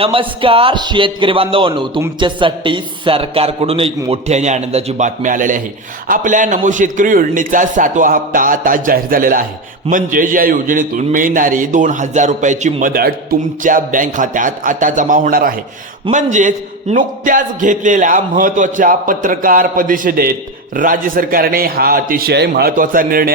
नमस्कार शेतकरी बांधवांनो, तुमच्यासाठी सरकारकडून एक मोठी आणि आनंदाची बातमी आलेली आहे। आपल्या नमो शेतकरी योजनेचा 7वा हप्ता आता जाहीर झालेला आहे। म्हणजे या योजनेतून मिळणारी 2000 रुपयाची मदत तुमच्या बँक खात्यात आता जमा होणार आहे। म्हणजेच नुकत्याच घेतलेल्या महत्त्वाच्या पत्रकार परिषदेत राज्य सरकारने हा अतिशय महत्त्वाचा निर्णय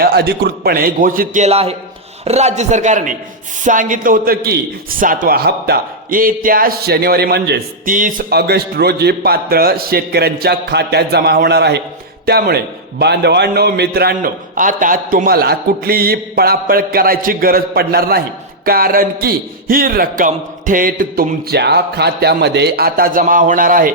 अधिकृतपणे घोषित केला आहे। राज्य सरकारने सांगितलं होतं की 7वा हप्ता येत्या शनिवारी म्हणजेच 30 ऑगस्ट रोजी पात्र शेतकऱ्यांच्या खात्यात जमा होणार आहे। त्यामुळे बांधवांनो, मित्रांनो, आता तुम्हाला कुठलीही पळापळ करायची गरज पडणार नाही, कारण की ही रक्कम थेट तुमच्या खात्यामध्ये आता जमा होणार आहे।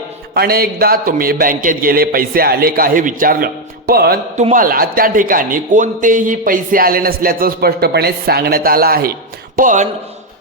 अनेकदा तुम्ही बँकेत गेले, पैसे आले का हे विचारलं, पण तुम्हाला त्या ठिकाणी कोणतेही पैसे आले नसल्याचं स्पष्टपणे सांगण्यात आलं आहे। पण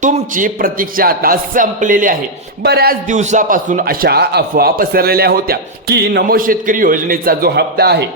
तुमची प्रतीक्षा आता संपलेली आहे। बऱ्याच दिवसापासून अशा अफवा पसरलेल्या होत्या की नमो शेतकरी योजनेचा जो हप्ता आहे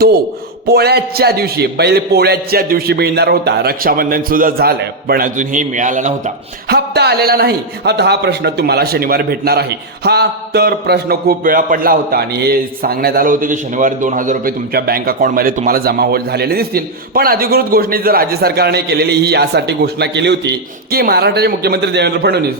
तो पोळ्याच्या दिवशी, बैल पोळ्याच्या दिवशी मिळणार होता। रक्षाबंधन सुद्धा झालं, पण अजूनही मिळाला नव्हता, हप्ता आलेला नाही। आता हा प्रश्न तुम्हाला शनिवारी भेटणार आहे। हा तर प्रश्न खूप वेळा पडला होता आणि हे सांगण्यात आलं होतं की शनिवारी 2000 रुपये तुमच्या बँक अकाउंटमध्ये तुम्हाला जमा झालेले दिसतील। पण अधिकृत घोषणा जर राज्य सरकारने केलेली ही यासाठी घोषणा केली होती की महाराष्ट्राचे मुख्यमंत्री देवेंद्र फडणवीस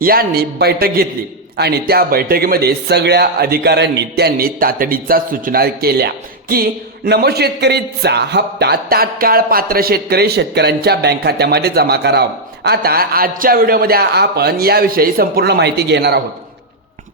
यांनी बैठक घेतली आणि त्या बैठकीमध्ये सगळ्या अधिकाऱ्यांनी त्यांनी तातडीच्या सूचना केल्या की नमो शेतकरीचा हप्ता तात्काळ पात्र शेतकऱ्यांच्या बँक खात्यामध्ये जमा करावा। आता आजच्या व्हिडिओमध्ये आपण याविषयी संपूर्ण माहिती घेणार आहोत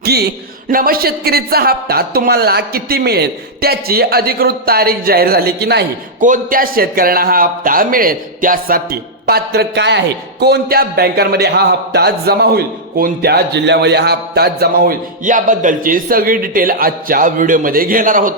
की नमो शेतकरीचा हप्ता तुम्हाला किती मिळेल, त्याची अधिकृत तारीख जाहीर झाली की नाही, कोणत्या शेतकऱ्यांना हा हप्ता मिळेल, त्यासाठी पात्र काय आहे, कोणत्या बँकांमध्ये हा हप्ता जमा होईल, कोणत्या जिल्ह्यामध्ये हा हप्ता जमा होईल, याबद्दलची सगळी डिटेल आजच्या व्हिडिओमध्ये घेणार आहोत।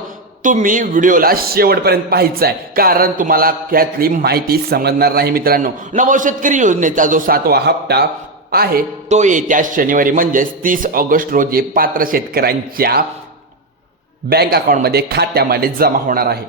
तुम्ही व्हिडिओला शेवटपर्यंत पाहायचा आहे, कारण तुम्हाला त्यातली माहिती समजणार नाही। मित्रांनो, नमो शेतकरी योजनेचा जो 7वा हप्ता आहे तो येत्या शनिवारी म्हणजेच 30 ऑगस्ट रोजी पात्र शेतकऱ्यांच्या बँक अकाउंटमध्ये खात्यामध्ये जमा होणार आहे।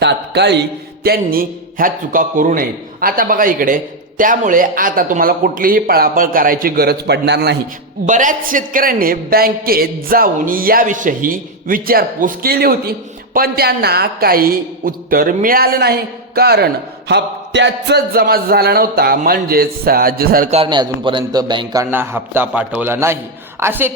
तात्काळी त्यांनी ह्या चुका करू नयेत। आता बघा इकडे, त्यामुळे आता तुम्हाला कुठलीही पळापळ करायची गरज पडणार नाही। बऱ्याच शेतकऱ्यांनी बँकेत जाऊन याविषयी विचारपूस केली होती, पण त्यांना काही उत्तर मिळालं नाही, कारण हप्त्याच जमा झाला नव्हता। म्हणजेच राज्य सरकारने अजूनपर्यंत बँकांना हप्ता पाठवला नाही असे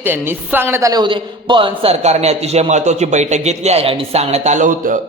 त्यांनी सांगण्यात आले होते। पण सरकारने अतिशय महत्त्वाची बैठक घेतली आहे आणि सांगण्यात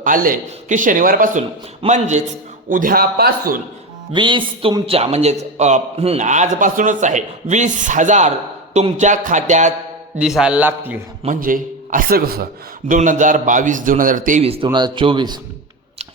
आले की शनिवारपासून म्हणजेच उद्यापासून 20 तुमच्या म्हणजेच आजपासूनच आहे 20,000 तुमच्या खात्यात दिसायला लागतील। म्हणजे असं कसं 2022, 2023, 2024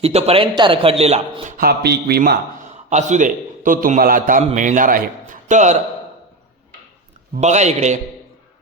इथपर्यंत रखडलेला हा पीक विमा असू दे तो तुम्हाला आता मिळणार आहे। तर बघा इकडे,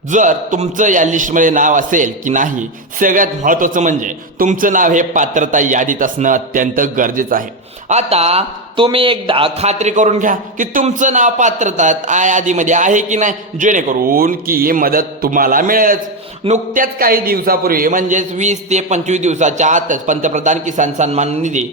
जर तुमचं या लिस्टमध्ये नाव असेल की नाही, सगळ्यात महत्त्वाचं म्हणजे तुमचं नाव हे पात्रता यादीत असणं अत्यंत गरजेचं आहे। आता तुम्ही एकदा खात्री करून घ्या की तुमचं नाव पात्रता यादीमध्ये आहे की नाही, जेणेकरून की ही मदत तुम्हाला मिळेलच। नुकत्याच काही दिवसापूर्वी म्हणजेच 20 ते 25 दिवसाच्या आतच पंतप्रधान किसान सन्मान निधी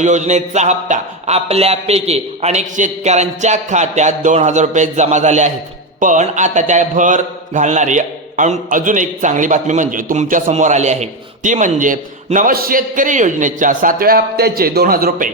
योजनेचा हप्ता आपल्यापैकी अनेक शेतकऱ्यांच्या खात्यात 2000 रुपये जमा झाले आहेत। पण आता त्या भर घालणारी अजून एक चांगली बातमी म्हणजे तुमच्या समोर आली आहे, ती म्हणजे नव शेतकरी योजनेच्या 7व्या हप्त्याचे 2000 रुपये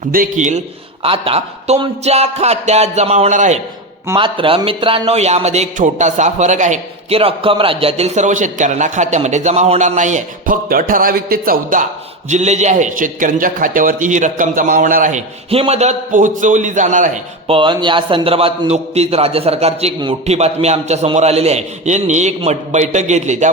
देखील आता तुमच्या खात्यात जमा होणार आहेत। मात्र मित्रांनो, यामध्ये एक छोटासा फरक आहे की रक्कम राज्यातील सर्व शेतकऱ्यांना खात्यामध्ये जमा होणार नाहीये। फक्त ठराविक ते 14 जिल्हे जे आहे शेतकऱ्यांच्या खात्यावरती ही रक्कम जमा होणार आहे, ही मदत पोहोचवली जाणार आहे। पण या संदर्भात नुकतीच राज्य सरकारची एक मोठी बातमी आमच्या समोर आलेली आहे। यांनी एक बैठक घेतली, त्या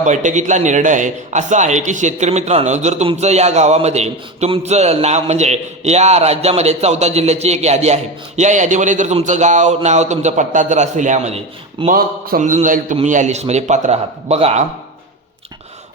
बैठकीतला निर्णय असा आहे की शेतकरी मित्रांनो, जर तुमचं या गावामध्ये तुमचं नाव म्हणजे या राज्यामध्ये 14 जिल्ह्याची एक यादी आहे, या यादीमध्ये जर तुमचं गाव, नाव, तुमचा पत्ता जर असेल यामध्ये, मग समजून जाईल तुम्ही या लिस्टमध्ये पात्र आहात।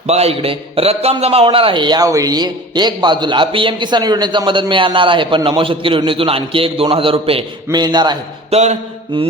बघा इकडे रक्कम जमा होणार आहे। यावेळी एक बाजूला पीएम किसान योजनेचा मदत मिळणार आहे, पण नमो शेतकरी योजनेतून आणखी एक 2000 रुपये मिळणार आहेत। तर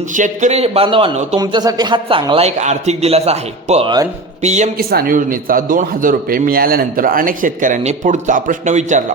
शेतकरी बांधवांनो, तुमच्यासाठी हा चांगला एक आर्थिक दिलासा आहे। पण पीएम किसान योजनेचा 2000 रुपये मिळाल्यानंतर अनेक शेतकऱ्यांनी पुढचा प्रश्न विचारला,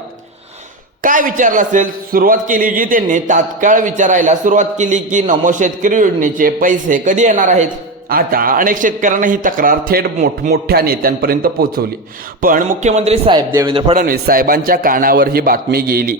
काय विचारलं असेल? सुरुवात केली की त्यांनी तात्काळ विचारायला सुरुवात केली की नमो शेतकरी योजनेचे पैसे कधी येणार आहेत. आता अनेक शेतकऱ्यांना ही तक्रार थेट मोठमोठ्या नेत्यांपर्यंत पोहोचवली, पण मुख्यमंत्री साहेब देवेंद्र फडणवीस साहेबांच्या कानावर ही बातमी गेली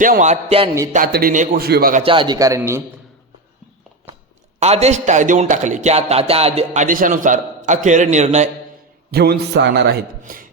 तेव्हा त्यांनी तातडीने कृषी विभागाच्या अधिकाऱ्यांनी आदेश देऊन टाकले की आता त्या आदेशानुसार अखेर निर्णय घेऊन सांगणार आहेत.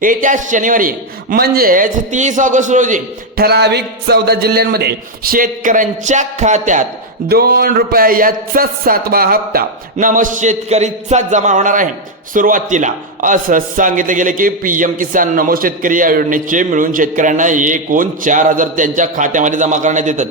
येत्या शनिवारी म्हणजेच 30 ऑगस्ट रोजी ठराविक 14 जिल्ह्यांमध्ये शेतकऱ्यांच्या खात्यात ₹2 7वा हप्ता नमो शेतकरीचा जमा होणार आहे. सुरुवातीला असं सांगितलं गेलं की PM किसान नमो शेतकरी या योजनेचे मिळून शेतकऱ्यांना एकूण 4,000 त्यांच्या खात्यामध्ये जमा करण्यात येतात,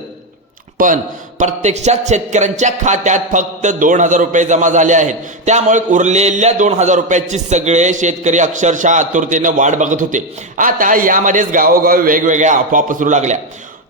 पण प्रत्यक्षात शेतकऱ्यांच्या खात्यात फक्त ₹2,000 जमा झाले आहेत. त्यामुळे उरलेल्या ₹2,000ची सगळे शेतकरी अक्षरशः आतुरतेने वाट बघत होते. आता यामध्येच गावोगावी वेगवेगळ्या अफवा पसरू लागल्या.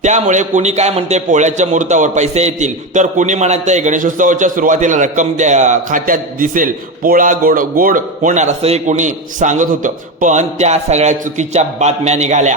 त्यामुळे कोणी काय म्हणते पोळ्याच्या मुहूर्तावर पैसे येतील, तर कोणी म्हणत आहे गणेशोत्सवाच्या सुरुवातीला रक्कम खात्यात दिसेल, पोळा गोड गोड होणार असंही कोणी सांगत होतं. पण त्या सगळ्या चुकीच्या बातम्या निघाल्या.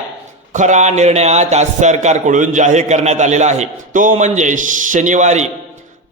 खरा निर्णय आता सरकारकडून जाहीर करण्यात आलेला आहे, तो म्हणजे शनिवारी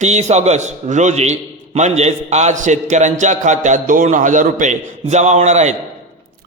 30 ऑगस्ट रोजी म्हणजेच आज शेतकऱ्यांच्या खात्यात ₹2,000 जमा होणार आहेत.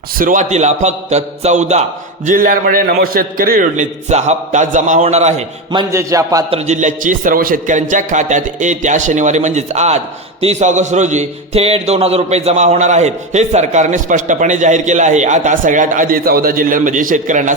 सुरुवातीला फक्त 14 जिल्ह्यांमध्ये नमो शेतकरी योजनेचा हप्ता जमा होणार आहे. म्हणजेच या पात्र जिल्ह्याची सर्व शेतकऱ्यांच्या खात्यात येत्या शनिवारी म्हणजेच आज 30 ऑगस्ट रोजी थेट ₹2,000 जमा होणार आहेत. हे सरकारने स्पष्टपणे जाहीर केलं आहे. आता सगळ्यात आधी 14 जिल्ह्यांमध्ये शेतकऱ्यांना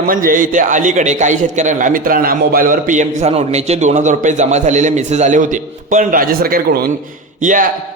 म्हणजे इथे अलीकडे काही शेतकऱ्यांना मित्रांना मोबाईलवर PM किसान योजनेचे ₹2,000 जमा झालेले मेसेज आले होते, पण राज्य सरकारकडून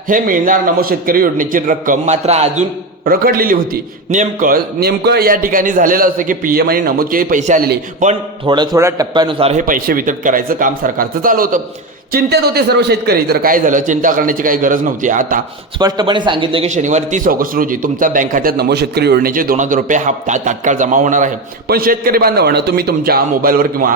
हे मिळणार नमो शेतकरी योजनेची रक्कम मात्र अजून रखडलेली होती. नेमकं या ठिकाणी झालेलं असं की PM आणि नमोचे पैसे आलेले, पण थोड्या टप्प्यानुसार हे पैसे वितरित करायचं काम सरकारचं चालू होतं. चिंतेत होते सर्व शेतकरी. तर काय झालं, चिंता करण्याची काही गरज नव्हती. आता स्पष्टपणे सांगितलं की शनिवारी 30 ऑगस्ट रोजी तुमच्या बँक खात्यात नमो शेतकरी योजनेचे ₹2,000 हप्ता तात्काळ जमा होणार आहे. पण शेतकरी बांधवांनो, तुम्ही तुमच्या मोबाईलवर किंवा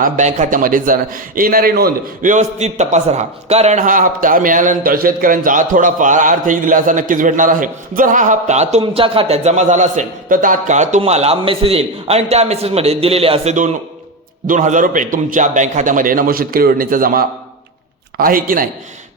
बँक खात्यामध्ये येणारी नोंद व्यवस्थित तपासा, कारण हा हप्ता मिळाल्यानंतर शेतकऱ्यांचा थोडाफार आर्थिक दिलासा नक्कीच भेटणार आहे. जर हा हप्ता तुमच्या खात्यात जमा झाला असेल तर तात्काळ तुम्हाला मेसेज येईल आणि त्या मेसेजमध्ये दिलेले असे ₹2,000 तुमच्या बँक खात्यामध्ये नमो शेतकरी योजनेचा जमा आहे की नाही,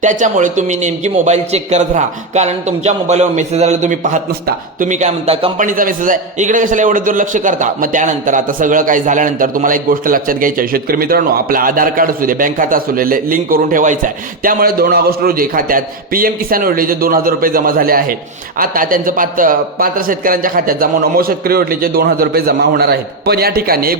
त्याच्यामुळे तुम्ही नेमकी मोबाईल चेक करत राहा. कारण तुमच्या मोबाईलवर मेसेज आला तुम्ही पाहत नसता, तुम्ही काय म्हणता कंपनीचा मेसेज आहे, इकडे कशाला एवढं दुर्लक्ष करता. मग त्यानंतर आता सगळं काही झाल्यानंतर तुम्हाला एक गोष्ट लक्षात घ्यायची आहे शेतकरी मित्रांनो, आपलं आधार कार्ड असू दे, बँक खाता असू दे, लिंक करून ठेवायचं आहे. त्यामुळे 2 ऑगस्ट रोजी खात्यात PM किसान योजनेचे ₹2,000 जमा झाले आहेत. आता त्यांचं पात्र शेतकऱ्यांच्या खात्यात जमा नमो शेतकरी योजनेचे ₹2,000 जमा होणार आहेत. पण या ठिकाणी एक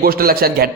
गोष्ट लक्षात घ्या,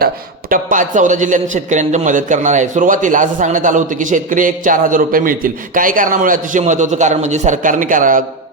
टप्पा 14 जिल्ह्यांनी शेतकऱ्यांना मदत करणार आहे. सुरुवातीला असं सांगण्यात आलं होतं की शेतकरी एक ₹4,000 मिळतील. काही कारणामुळे अतिशय महत्त्वाचं कारण म्हणजे सरकारने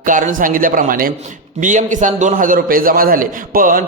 कारण सांगितल्याप्रमाणे PM किसान ₹2,000 जमा झाले, पण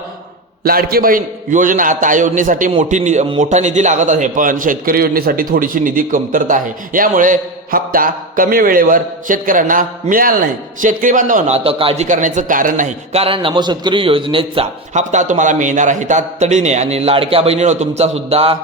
लाडकी बहीण योजना आता योजनेसाठी मोठा निधी लागत आहे, पण शेतकरी योजनेसाठी थोडीशी निधी कमतरता आहे. यामुळे हप्ता कमी वेळेवर शेतकऱ्यांना मिळाला नाही. शेतकरी बांधवांना आता काळजी करण्याचं कारण नाही, कारण नमो शेतकरी योजनेचा हप्ता तुम्हाला मिळणार आहे तातडीने. आणि लाडक्या बहिणीनं तुमचा सुद्धा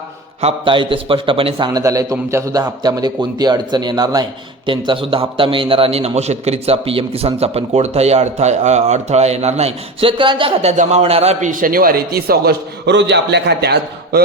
हप्ता इथे स्पष्टपणे सांगण्यात आलं आहे, तुमच्या सुद्धा हप्त्यामध्ये कोणती अडचण येणार नाही, त्यांचा सुद्धा हप्ता मिळणार आणि नमो शेतकरीचा PM किसानचा पण कोणताही अडथळा येणार नाही. शेतकऱ्यांच्या खात्यात जमा होणारा शनिवारी 30 ऑगस्ट रोजी आपल्या खात्यात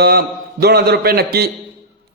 ₹2,000 नक्की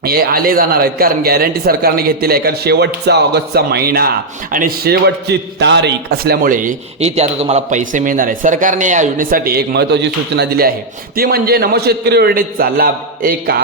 हे आले जाणार आहेत, कारण गॅरंटी सरकारने घेतलेली आहे. कारण शेवटचा ऑगस्टचा महिना आणि शेवटची तारीख असल्यामुळे इथे आता तुम्हाला पैसे मिळणार आहे. सरकारने या योजनेसाठी एक महत्त्वाची सूचना दिली आहे, ती म्हणजे नमो शेतकरी योजनेचा लाभ एका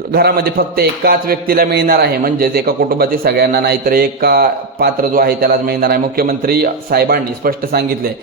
घरामध्ये फक्त एकाच व्यक्तीला मिळणार आहे, म्हणजेच एका कुटुंबातील सगळ्यांना नाही, तर एका पात्र जो आहे त्यालाच मिळणार आहे. मुख्यमंत्री साहेबांनी स्पष्ट सांगितले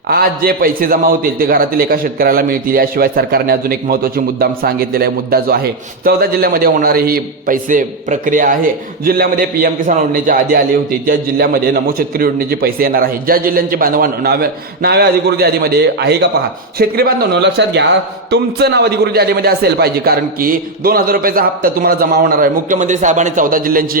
आज जे पैसे जमा होतील ते घरातील एका शेतकऱ्याला मिळतील. याशिवाय सरकारने अजून एक महत्त्वाची मुद्दाम सांगितलेला आहे. मुद्दा जो आहे 14 जिल्ह्यामध्ये होणारी ही पैसे प्रक्रिया आहे. जिल्ह्यामध्ये PM किसान योजनेच्या आधी आली होती त्या जिल्ह्यामध्ये नमो शेतकरी योजनेचे पैसे येणार आहेत. ज्या जिल्ह्यांचे बांधवांनो नावे अधिकृत यादीमध्ये आहे का पहा. शेतकरी बांधवांनो लक्षात घ्या, तुमचं नाव अधिकृत यादीमध्ये असेल पाहिजे, कारण की ₹2,000 हप्ता तुम्हाला जमा होणार आहे. मुख्यमंत्री साहेबांनी 14 जिल्ह्यांची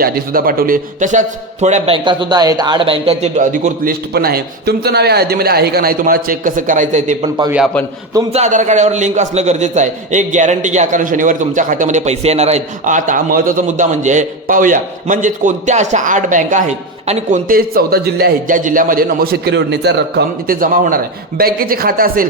यादी सुद्धा पाठवली. तशाच थोड्या बँका सुद्धा आहेत, 8 बँकांची अधिकृत लिस्ट पण आहे. तुमचं नाव या यादीमध्ये आहे का नाही नाही तुम्हाला चेक कसं करायचं आहे ते पण पाहूया आपण. तुमचं आधार कार्डावर लिंक असणं गरजेचं आहे. एक गॅरंटी घ्या, कारण शनिवारी तुमच्या खात्यामध्ये पैसे येणार आहेत. आता महत्त्वाचा मुद्दा म्हणजे पाहूया, म्हणजेच कोणत्या अशा 8 बँका आहेत आणि कोणते 14 जिल्हे आहेत ज्या जिल्ह्यामध्ये नमो शेतकरी योजनेचा रक्कम इथे जमा होणार आहे. बँकेचे खातं असेल,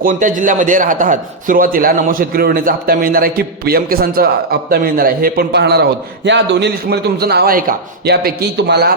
कोणत्या जिल्ह्यामध्ये राहत आहात, सुरुवातीला नमो शेतकरी योजनेचा हप्ता मिळणार आहे की PM किसानचा हप्ता मिळणार आहे हे पण पाहणार आहोत. या दोन्ही लिस्टमध्ये तुमचं नाव आहे का, यापैकी तुम्हाला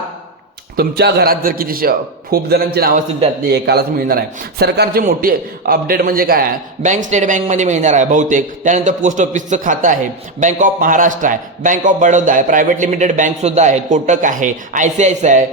तुमच्या घरात जर किती खूप जणांची नावं असतील त्यातली एकालाच मिळणार आहे. सरकारची मोठी अपडेट म्हणजे काय आहे, बँक स्टेट बँकमध्ये मिळणार आहे बहुतेक. त्यानंतर पोस्ट ऑफिसचं खातं आहे, बँक ऑफ महाराष्ट्र आहे, बँक ऑफ बडोदा आहे, प्रायव्हेट लिमिटेड बँक सुद्धा आहे, कोटक आहे, ICICI आहे,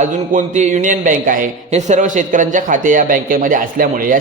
अजून कोणती युनियन बँक आहे. हे सर्व शेतकऱ्यांच्या खाते या बँकेमध्ये असल्यामुळे या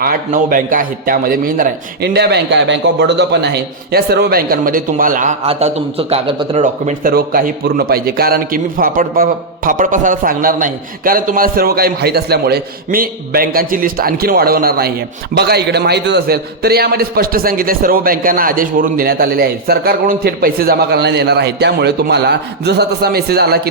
8-9 बँका आहेत त्यामध्ये मिळणार आहे. इंडिया बँक आहे, बँक ऑफ बडोदा पण आहे. या सर्व बँकांमध्ये तुम्हाला आता तुमचं कागदपत्र डॉक्युमेंट सर्व काही पूर्ण पाहिजे, कारण की मी फापड पसारा सांगणार नाही, कारण तुम्हाला सर्व काही माहीत असल्यामुळे मी बँकांची लिस्ट आणखीन वाढवणार नाहीये. बघा इकडे माहीतच असेल तर यामध्ये स्पष्ट सांगितले सर्व बँकांना आदेश वरून देण्यात आलेले आहेत. सरकारकडून थेट पैसे जमा करण्यात येणार आहेत. त्यामुळे तुम्हाला जसा तसा मेसेज आला की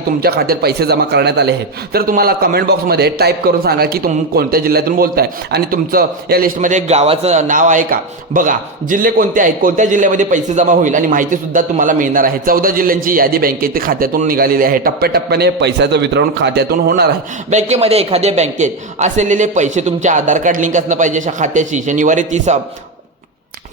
तुमच्या खात्यात पैसे जमा करण्यात आले आहेत तर तुम्हाला कमेंट बॉक्समध्ये टाईप करून सांगा की तुम्ही कोणत्या जिल्ह्यातून बोलताय आणि तुमचं या लिस्टमध्ये गावाचं नाव आहे का. बघा जिल्हे कोणते आहेत, कोणत्या जिल्ह्यामध्ये पैसे जमा होईल आणि माहिती सुद्धा तुम्हाला मिळणार आहे. 14 जिल्ह्यांची यादी बँकेच्या खात्यातून निघालेली आहे. टप्प्याटप्प्याने पैशाचं वितरण खात्यातून होणार आहे. बँकेमध्ये एखाद्या बँकेत असलेले पैसे तुमच्या आधार कार्ड लिंक असणं पाहिजे अशा खात्याशी. शनिवारी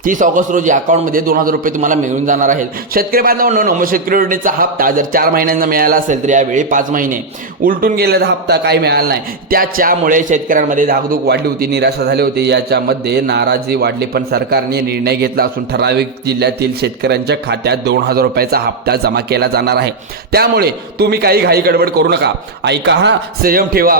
30 ऑगस्ट रोजी अकाउंटमध्ये 2,000 रुपये तुम्हाला मिळून जाणार आहेत. शेतकरी बांधवांनो, नमो शेतकरी योजनेचा हप्ता जर 4 महिन्यांना मिळाला असेल तर यावेळी 5 महिने उलटून गेलेला हप्ता काही मिळाला नाही. त्याच्यामुळे शेतकऱ्यांमध्ये धाकधूक वाढली होती, निराशा झाली होती, याच्यामध्ये नाराजी वाढली. पण सरकारने निर्णय घेतला असून ठराविक जिल्ह्यातील शेतकऱ्यांच्या खात्यात 2,000 रुपयाचा हप्ता जमा केला जाणार आहे. त्यामुळे तुम्ही काही घाई गडबड करू नका. ऐका हा, संयम ठेवा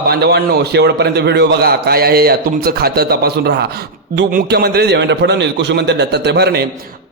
बांधवांनो, शेवटपर्यंत व्हिडिओ बघा. काय आहे या तुमचं खातं तपासून राहा. मुख्यमंत्री देवेंद्र फडणवीस, कृषीमंत्री दत्तात्रय भरणे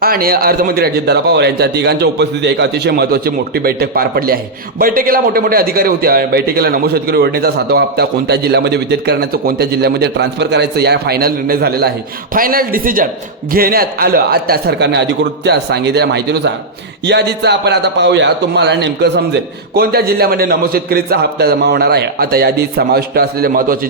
आणि अर्थमंत्री अजितदादा पवार यांच्या तिघांच्या उपस्थितीत एक अतिशय महत्त्वाची मोठी बैठक पार पडली आहे. बैठकीला मोठे अधिकारी होते. बैठकीला नमो शेतकरी योजनेचा 7वा हप्ता कोणत्या जिल्ह्यामध्ये वितरित करण्याचं, कोणत्या जिल्ह्यामध्ये ट्रान्सफर करायचं या फायनल निर्णय झालेला आहे. फायनल डिसिजन घेण्यात आलं. आता सरकारने अधिकृत सांगितलेल्या माहितीनुसार यादीचं आपण आता पाहूया, तुम्हाला नेमकं समजेल कोणत्या जिल्ह्यामध्ये नमो शेतकरीचा हप्ता जमा होणार आहे. आता यादीत समाविष्ट असलेले महत्त्वाचे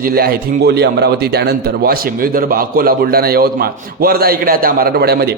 जिल्हे आहेत हिंगोली, अमरावती, त्यानंतर वाशिम, विदर्भ, अकोला, बुलढाणा, यवतमाळ, वर्धा. इकडे आता मराठवाड्यामध्ये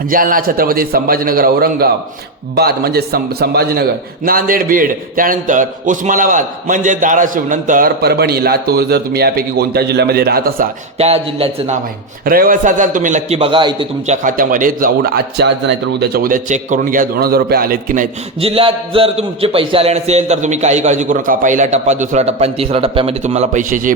जालना, छत्रपती संभाजीनगर, औरंगाबाद म्हणजे संभाजीनगर, नांदेड, बीड, त्यानंतर उस्मानाबाद म्हणजे धाराशिव, नंतर परभणी, लातूर. जर तुम्ही यापैकी कोणत्या जिल्ह्यामध्ये राहत असाल त्या जिल्ह्याचं नाव आहे. रहिवासी असाल तुम्ही नक्की बघा इथे तुमच्या खात्यामध्ये जाऊन आजच्या आज नाहीतर उद्याच्या उद्या चेक करून घ्या 2,000 रुपये आलेत की नाहीत. जिल्ह्यात जर तुमचे पैसे आले नसेल तर तुम्ही काही काळजी करू नका. पहिला टप्पा, दुसरा टप्पा आणि तिसरा टप्प्यामध्ये तुम्हाला पैशाचे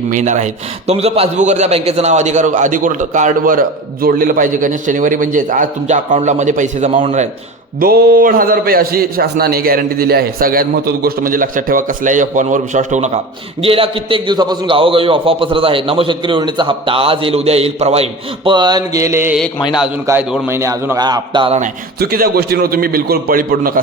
मिळणार आहेत. तुमचं पासबुकवरच्या बँकेचं नाव अधिकृत कार्डवर जोडलेलं पाहिजे, कारण शनिवारी म्हणजेच आज तुमच्या अकाउंटला मध्ये पैसे जमा होणार आहेत. 2,000 रुपये अशी शासनाने गॅरंटी दिली आहे. सगळ्यात महत्त्वाची गोष्ट म्हणजे लक्षात ठेवा, कसल्याही अफवांवर विश्वास ठेवू नका. गेल्या कित्येक दिवसापासून गावोगावी अफवा पसरत आहेत. नमो शेतकरी योजनेचा हप्ता आज येईल, उद्या येईल, परवा येईल, पण गेले 1 महिना अजून काय, 2 महिने अजून काय हप्ता आला नाही. चुकीच्या गोष्टींवर तुम्ही बिलकुल बळी पडू नका.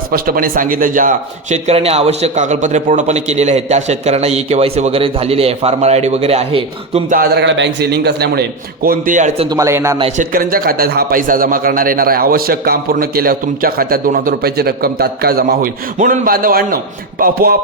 स्पष्टपणे सांगितलं, ज्या शेतकऱ्यांनी आवश्यक कागदपत्रे पूर्णपणे केलेले आहेत त्या शेतकऱ्यांना KYC वगैरे झालेली आहे, फार्मर ID वगैरे आहे, तुमचा आधार कार्ड बँक लिंक असल्यामुळे कोणतीही अडचण तुम्हाला येणार नाही. शेतकऱ्यांच्या खात्यात हा पैसा जमा करणार येणार आहे. आवश्यक काम पूर्ण केल्यावर तुमच्या खात्यात 2,000 रुपयाची रक्कम तात्काळ जमा होईल. म्हणून बांधवांनो, अफवा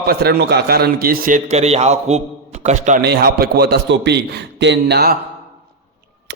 पसरवू नका, कारण की शेतकरी हा खूप कष्टाने हा पिकवत असतो पीक. त्यांना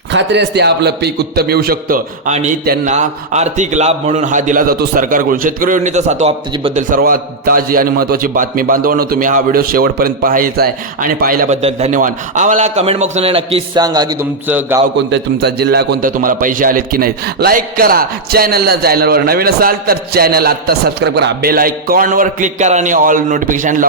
खात्री असते आपलं पीक उत्तम येऊ शकतं आणि त्यांना आर्थिक लाभ म्हणून हा दिला जातो सरकारकडून. शेतकरी योजनेचा 7वा हप्त्याची बद्दल सर्वात ताजी आणि महत्त्वाची बातमी. बांधवांनो, तुम्ही हा व्हिडिओ शेवटपर्यंत पाहायचा आहे आणि पाहिल्याबद्दल धन्यवाद. आम्हाला कमेंट बॉक्समध्ये नक्कीच सांगा की तुमचं गाव कोणतं, तुमचा जिल्हा कोणता, तुम्हाला पैसे आलेत की नाहीत. लाईक करा चॅनलवर नवीन असाल तर चॅनल आत्ता सबस्क्राईब करा, बेल आयकॉनवर क्लिक करा आणि ऑल नोटिफिकेशनला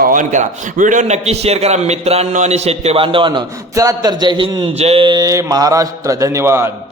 ऑन करा. व्हिडिओ नक्की शेअर करा मित्रांनो आणि शेतकरी बांधवांनो. चला तर, जय हिंद, जय महाराष्ट्र, धन्यवाद.